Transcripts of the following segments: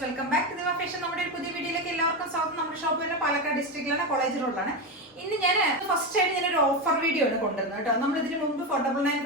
Viewers, welcome back to ദിവ fashion. നമ്മുടെ ഒരു പുതിയ വീഡിയോയിലേക്ക് എല്ലാവർക്കും സ്വാഗതം. നമ്മുടെ ഷോപ്പ് വരുന്നത് പാലക്കാട് ഡിസ്ട്രിക്റ്റിലാണ്, കോളേജ് റോഡിലാണ്. ഇന്ന് ഞാൻ ഫസ്റ്റ് ആയിട്ട് ഞാനൊരു ഓഫർ വീഡിയോ ആണ് കൊണ്ടുവരുന്നത് കേട്ടോ. നമ്മൾ ഇതിന് മുമ്പ് 499,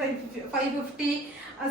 550,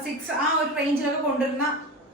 6 ആ ഒരു റേഞ്ചിലൊക്കെ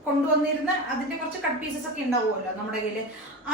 കൊണ്ടുവന്നിരുന്ന അതിന്റെ കുറച്ച് കട്ട് പീസസ് ഒക്കെ ഉണ്ടാവുമല്ലോ നമ്മുടെ കയ്യിൽ.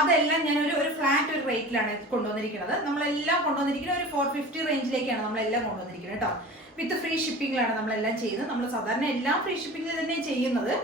അതെല്ലാം ഞാൻ ഒരു ഫ്ലാറ്റ് ഒരു റേറ്റിലാണ് കൊണ്ടുവന്നിരിക്കുന്നത്. നമ്മളെല്ലാം കൊണ്ടുവന്നിരിക്കുന്നത് ഒരു 450 റേഞ്ചിലേക്കാണ് നമ്മളെല്ലാം കൊണ്ടുവന്നിരിക്കുന്നത് കേട്ടോ. വിത്ത് ഫ്രീ ഷിപ്പിംഗിലാണ് നമ്മളെല്ലാം ചെയ്യുന്നത്. നമ്മൾ സാധാരണ എല്ലാം ഫ്രീ ഷിപ്പിംഗിൽ തന്നെ ചെയ്യുന്നത്,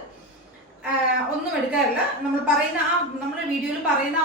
ഒന്നും എടുക്കാറില്ല. നമ്മൾ വീഡിയോയിൽ പറയുന്ന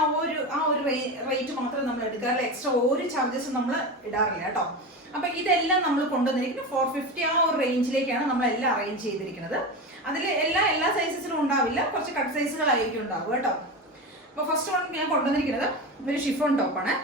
ആ ഒരു റേറ്റ് മാത്രമേ നമ്മൾ എടുക്കാറില്ല. എക്സ്ട്രാ ഒരു ചാർജസ് നമ്മൾ ഇടാറില്ല കേട്ടോ. അപ്പൊ ഇതെല്ലാം നമ്മൾ കൊണ്ടുവന്നിരിക്കുന്നത് 450 ആ ഒരു റേഞ്ചിലേക്കാണ് നമ്മളെല്ലാം അറേഞ്ച് ചെയ്തിരിക്കുന്നത്. അതിൽ എല്ലാ സൈസസിലും ഉണ്ടാവില്ല, കുറച്ച് കട്ട് സൈസുകളായിരിക്കും ഉണ്ടാവുക കേട്ടോ. അപ്പൊ ഫസ്റ്റ് വൺ ഞാൻ കൊണ്ടുവന്നിരിക്കുന്നത് ഒരു ഷിഫോൺ ടോപ്പാണ്.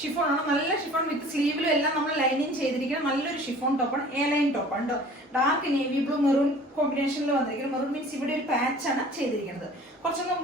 ഷിഫോൺ ആണ്, നല്ല ഷിഫോൺ വിത്ത് സ്ലീവിലും എല്ലാം നമ്മൾ ലൈനിങ് ചെയ്തിരിക്കുന്ന നല്ലൊരു ഷിഫോൺ ടോപ്പാണ്. എ ലൈൻ ടോപ്പാണ് കേട്ടോ. ഡാർക്ക് നേവി ബ്ലൂ മെറൂൺ കോമ്പിനേഷനിൽ വന്നിരിക്കുന്നത്. മെറൂൺ മീൻസ് ഇവിടെ ഒരു പാച്ച് ആണ് ചെയ്തിരിക്കുന്നത്. കുറച്ചൊന്നും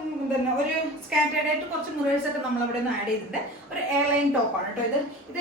ഒരു സ്കാറ്റേഡ് ആയിട്ട് കുറച്ച് മിറേഴ്സ് ഒക്കെ നമ്മൾ അവിടെ നിന്ന് ആഡ് ചെയ്തിട്ടുണ്ട്. ഒരു എ ലൈൻ ടോപ്പാണ് കേട്ടോ. ഇത്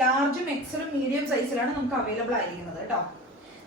ലാർജും എക്സലും മീഡിയം സൈസിലാണ് നമുക്ക് അവൈലബിൾ ആയിരിക്കുന്നത് കേട്ടോ.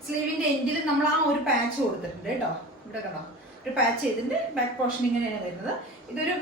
സ്ലീവിന്റെ എൻഡിൽ നമ്മൾ ആ ഒരു പാച്ച് കൊടുത്തിട്ടുണ്ട് കേട്ടോ. ഇവിടെ കണ്ടോ, ഒരു പാച്ച് ചെയ്തിട്ടുണ്ട്. ബാക്ക് പോർഷൻ ഇങ്ങനെയാണ് വരുന്നത്. ഇതൊരു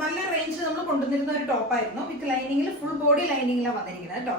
നല്ല റേഞ്ചിൽ നമ്മൾ കൊണ്ടുവന്നിരുന്ന ഒരു ടോപ്പായിരുന്നു. വിത്ത് ലൈനിങ്ങിൽ ഫുൾ ബോഡി ലൈനിങ്ങിലാണ് വന്നിരിക്കുന്നത് കേട്ടോ.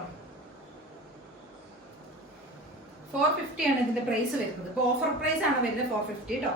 450 ആണ് ഇതിന്റെ പ്രൈസ് വരുന്നത്. ഇപ്പൊ ഓഫർ പ്രൈസ് ആണ് വരുന്നത് 450 കേട്ടോ.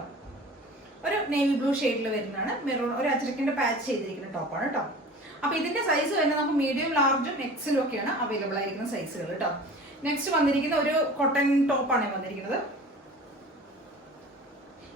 ഒരു നേവി ബ്ലൂ ഷെയ്ഡിൽ വരുന്നതാണ്. മെറൂൺ ഒരു അച്ചരക്കിന്റെ പാച്ച് ചെയ്തിരിക്കുന്ന ടോപ്പാണ് കേട്ടോ. അപ്പൊ ഇതിന്റെ സൈസ് വരുന്നത് നമുക്ക് മീഡിയം, ലാർജും എക്സലും ഒക്കെയാണ് അവൈലബിൾ ആയിരിക്കുന്ന സൈസുകൾ കേട്ടോ. നെക്സ്റ്റ് വന്നിരിക്കുന്ന ഒരു കോട്ടൺ ടോപ്പാണ് വന്നിരിക്കുന്നത്.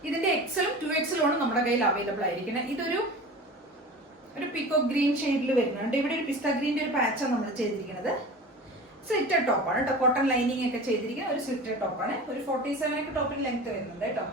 ഇതിന്റെ എക്സലും 2XL ആണ് നമ്മുടെ കയ്യിൽ അവൈലബിൾ ആയിരിക്കുന്നത്. ഇതൊരു പീക്കോ ഗ്രീൻ ഷെയ്ഡിൽ വരുന്നുണ്ട്. ഇവിടെ ഒരു പിസ്ത ഗ്രീൻ്റെ ഒരു പാച്ചാണ് നമ്മൾ ചെയ്തിരിക്കുന്നത്. സ്ലിറ്റഡ് ടോപ്പാണ് കേട്ടോ. കോട്ടൺ ലൈനിങ് ഒക്കെ ചെയ്തിരിക്കുന്ന ഒരു സ്ലിറ്റഡ് ടോപ്പാണ്. ഒരു 47 ഒക്കെ ടോപ്പിൽ ലെങ്ത് വരുന്നുണ്ട് കേട്ടോ.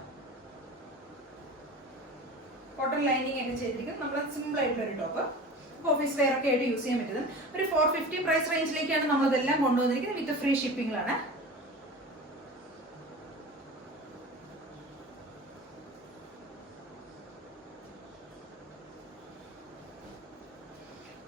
കോട്ടൺ ലൈനിങ് ഒക്കെ ചെയ്തിരിക്കുന്നത് നമ്മൾ സിമ്പിൾ ആയിട്ടുള്ള ഒരു ടോപ്പ്. ഓഫീസ് വെയർ ഒക്കെ ആയിട്ട് യൂസ് ചെയ്യാൻ പറ്റുന്നത്. ഒരു 450 പ്രൈസ് റേഞ്ചിലേക്കാണ് നമ്മൾ ഇതെല്ലാം കൊണ്ടുവന്നിരിക്കുന്നത്. വിത്ത് ഫ്രീ ഷിപ്പിംഗിലാണ്.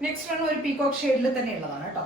നെക്സ്റ്റ് വൺ ഒരു പീകോക്ക് ഷെയ്ഡിൽ തന്നെ ഉള്ളതാണ് കേട്ടോ.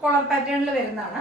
കോളർ പാറ്റേണിൽ വരുന്നതാണ്.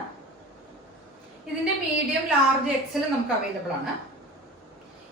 ഇതിന്റെ മീഡിയം, ലാർജ്, എക്സൽ നമുക്ക് അവൈലബിൾ ആണ്.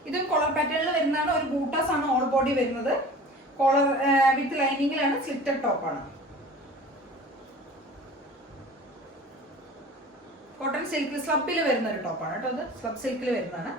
ഇതും കോളർ പാറ്റേണിൽ വരുന്നതാണ്. ഒരു ബൂട്ടാസ് ആണ് ഓൾ ബോഡി വരുന്നത്. കോളർ വിത്ത് ലൈനിങ്ങിലാണ്. സ്ലിറ്റഡ് ടോപ്പാണ്. കോട്ടൺ സിൽക്ക് സ്ലബിൽ വരുന്ന ഒരു ടോപ്പാണ് കേട്ടോ. അത് സ്ലബ് സിൽക്കിൽ വരുന്നതാണ്.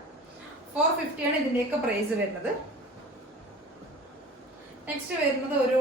450 ആണ് ഇതിന്റെയൊക്കെ പ്രൈസ് വരുന്നത്. നെക്സ്റ്റ് വരുന്നത് ഒരു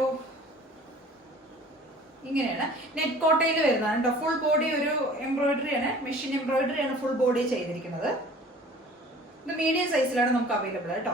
ഇങ്ങനെയാണ്, നെറ്റ് കോട്ടയിൽ വരുന്നതാണ് കേട്ടോ. ഫുൾ ബോഡി ഒരു എംബ്രോയിഡറി ആണ്, മെഷീൻ എംബ്രോയിഡറി ആണ് ഫുൾ ബോഡി ചെയ്തിരിക്കുന്നത്. ഇത് മീഡിയം സൈസിലാണ് നമുക്ക് അവൈലബിൾ കേട്ടോ.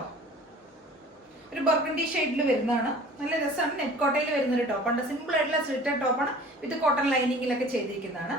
ഒരു ബർഗണ്ടി ഷെയ്ഡിൽ വരുന്നതാണ്. നല്ല രസമാണ്. നെറ്റ് കോട്ടയിൽ വരുന്ന ഒരു ടോപ്പാണ്. സിമ്പിൾ ആയിട്ടുള്ള സ്ലിറ്റഡ് ടോപ്പാണ്. വിത്ത് കോട്ടൺ ലൈനിങ്ങിലൊക്കെ ചെയ്തിരിക്കുന്നതാണ്.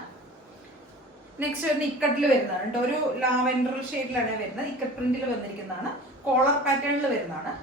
നെക്സ്റ്റ് വരുന്ന ഇക്കട്ടിൽ വരുന്നതാണ് കേട്ടോ. ഒരു ലാവെൻഡർ ഷെയ്ഡിലാണ് വരുന്നത്. ഇക്കട്ട് പ്രിന്റിൽ വന്നിരിക്കുന്നതാണ്. കോളർ പാറ്റേണിൽ വരുന്നതാണ്.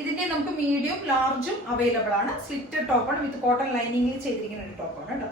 ഇതിന്റെ നമുക്ക് മീഡിയം, ലാർജും അവൈലബിൾ ആണ്. സ്ലിറ്റഡ് ടോപ്പാണ്. വിത്ത് കോട്ടൺ ലൈനിങ്ങിൽ ചെയ്തിരിക്കുന്ന ഒരു ടോപ്പാണ് കേട്ടോ.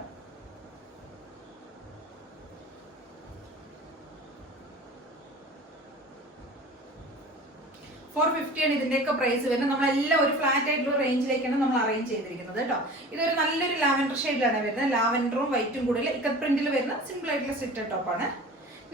$450 ആണ് ഇതിന്റെയൊക്കെ പ്രൈസ് വരുന്നത്. നമ്മളെല്ലാം ഒരു ഫ്ലാറ്റ് ആയിട്ടുള്ള റേഞ്ചിലേക്കാണ് നമ്മൾ അറേഞ്ച് ചെയ്തിരിക്കുന്നത് കേട്ടോ. ഇതൊരു നല്ലൊരു ലാവെൻഡർ ഷെയ്ഡിലാണ് വരുന്നത്. ലാവെൻഡറും വൈറ്റും കൂടി ഇക്കട്ട് പ്രിന്റിൽ വരുന്ന സിമ്പിൾ ആയിട്ടുള്ള സ്ലിറ്റഡ് ടോപ്പാണ്.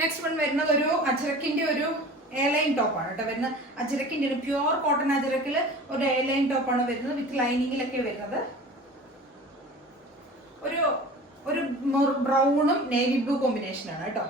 നെക്സ്റ്റ് വൺ വരുന്നത് ഒരു അജ്രക്കിന്റെ ഒരു എ ലൈൻ ടോപ്പാണ് കേട്ടോ വരുന്നത്. അജ്രക്കിന്റെ ഒരു പ്യുവർ കോട്ടൺ അജ്രക്കിൽ ഒരു എ ലൈൻ ടോപ്പാണ് വരുന്നത്. വിത്ത് ലൈനിങ്ങിലൊക്കെ വരുന്നത്. ഒരു ബ്രൗണും നേവി ബ്ലൂ കോമ്പിനേഷനാണ് കേട്ടോ.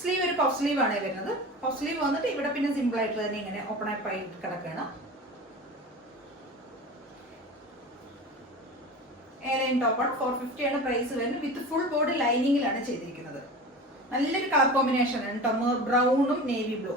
സ്ലീവ് ഒരു പഫ് സ്ലീവ് ആണ് വരുന്നത്. പഫ് സ്ലീവ് വന്നിട്ട് ഇവിടെ പിന്നെ സിമ്പിൾ ആയിട്ട് തന്നെ ഇങ്ങനെ ഓപ്പൺ അപ്പ് ആയിട്ട് കിടക്കുകയാണ്. എ ലൈൻ ടോപ്പാണ്. 450 ആണ് പ്രൈസ് വരുന്നത്. വിത്ത് ഫുൾ ബോഡി ലൈനിങ്ങിലാണ് ചെയ്തിരിക്കുന്നത്. നല്ലൊരു കളർ കോമ്പിനേഷൻ ആണ് കേട്ടോ. ബ്രൗണും നേവി ബ്ലൂ.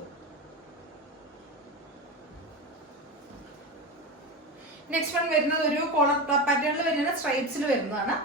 നെക്സ്റ്റ് വൺ വരുന്നത് ഒരു കോളർ പാറ്റേണിൽ വരുന്ന സ്ട്രൈപ്സിൽ വരുന്നതാണ്.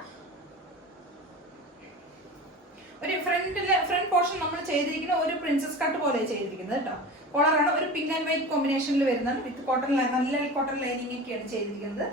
ഒരു ഫ്രണ്ട് പോർഷൻ നമ്മൾ ചെയ്തിരിക്കുന്ന ഒരു പ്രിൻസസ് കട്ട് പോലെ ചെയ്തിരിക്കുന്നത് കേട്ടോ. കോളറാണ് ഒരു പിങ്ക് ആൻഡ് വൈറ്റ് കോമ്പിനേഷനിൽ വരുന്നതാണ്. വിത്ത് കോട്ടൺ നല്ല കോട്ടൺ ലൈനിങ് ഒക്കെയാണ് ചെയ്തിരിക്കുന്നത്.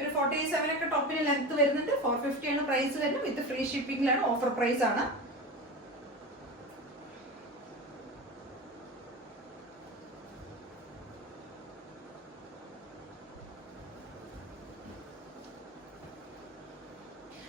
ഒരു 47 ഒക്കെ ടോപ്പിന് ലെങ്ത് വരുന്നുണ്ട്. 450 ആണ് പ്രൈസ് വരുന്നത്. വിത്ത് ഫ്രീ ഷിപ്പിംഗിലാണ്. ഓഫർ പ്രൈസ് ആണ്.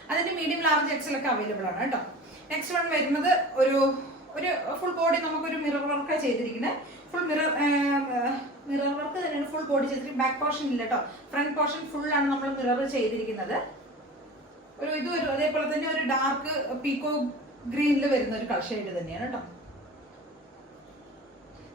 അതിന്റെ മീഡിയം ലാർജ് എക്സൽ ഒക്കെ അവൈലബിൾ ആണ് കേട്ടോ. നെക്സ്റ്റ് വൺ വരുന്നത് ഒരു ഫുൾ ബോഡി നമുക്കൊരു മിറർ വർക്ക് ചെയ്തിരിക്കുന്നത്. ഫുൾ മിറർ വർക്ക് തന്നെയാണ് ഫുൾ ബോഡി ചെയ്തിരിക്കുന്നത്. ബാക്ക് പോർഷൻ ഇല്ല കേട്ടോ, ഫ്രണ്ട് പോർഷൻ ഫുൾ ആണ് നമ്മൾ മിറർ ചെയ്തിരിക്കുന്നത്. ഇത് ഒരു അതേപോലെ തന്നെ ഒരു ഡാർക്ക് പീക്കോ ഗ്രീനിൽ വരുന്ന ഒരു കളർ ഷെയ്ഡ് തന്നെയാണ് കേട്ടോ.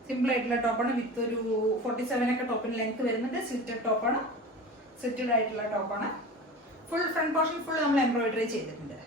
സിമ്പിൾ ആയിട്ടുള്ള ടോപ്പാണ്. വിത്ത് ഒരു 47 ഒക്കെ ടോപ്പിന് ലെങ്ത് വരുന്നുണ്ട്. സ്ലിറ്റഡ് ടോപ്പാണ്, സ്ലിറ്റഡ് ആയിട്ടുള്ള ടോപ്പാണ്. ഫുൾ ഫ്രണ്ട് പോർഷൻ ഫുൾ നമ്മൾ എംബ്രോയിഡറി ചെയ്തിട്ടുണ്ട്.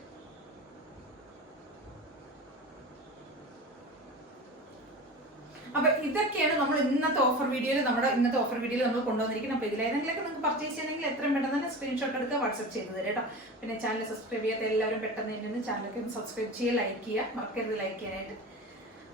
അപ്പൊ ഇതൊക്കെയാണ് നമ്മൾ ഇന്നത്തെ ഓഫർ വീഡിയോയിൽ നമ്മൾ കൊണ്ടുവന്നിരിക്കുന്നത്. അപ്പൊ ഇതിലേതെങ്കിലൊക്കെ നിങ്ങൾക്ക് പർച്ചേസ് ചെയ്യണമെങ്കിൽ എത്രയും പെട്ടെന്ന് തന്നെ സ്ക്രീൻഷോട്ട് എടുക്കുക, വാട്സ്ആപ്പ് ചെയ്ത് തരാം കേട്ടോ. പിന്നെ ചാനൽ സബ്സ്ക്രൈബ് ചെയ്യാത്ത എല്ലാവരും പെട്ടെന്ന് തന്നെ ചാനലൊക്കെ ഒന്ന് സബ്സ്ക്രൈബ് ചെയ്യുക, ലൈക്ക് ചെയ്യുക, മറക്കരുത് ലൈക്ക് ചെയ്യാനായിട്ട്.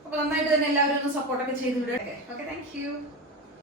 അപ്പൊ നന്നായിട്ട് തന്നെ എല്ലാവരും ഒന്ന് സപ്പോർട്ടൊക്കെ ചെയ്ത് വിടുക. Okay, thank you.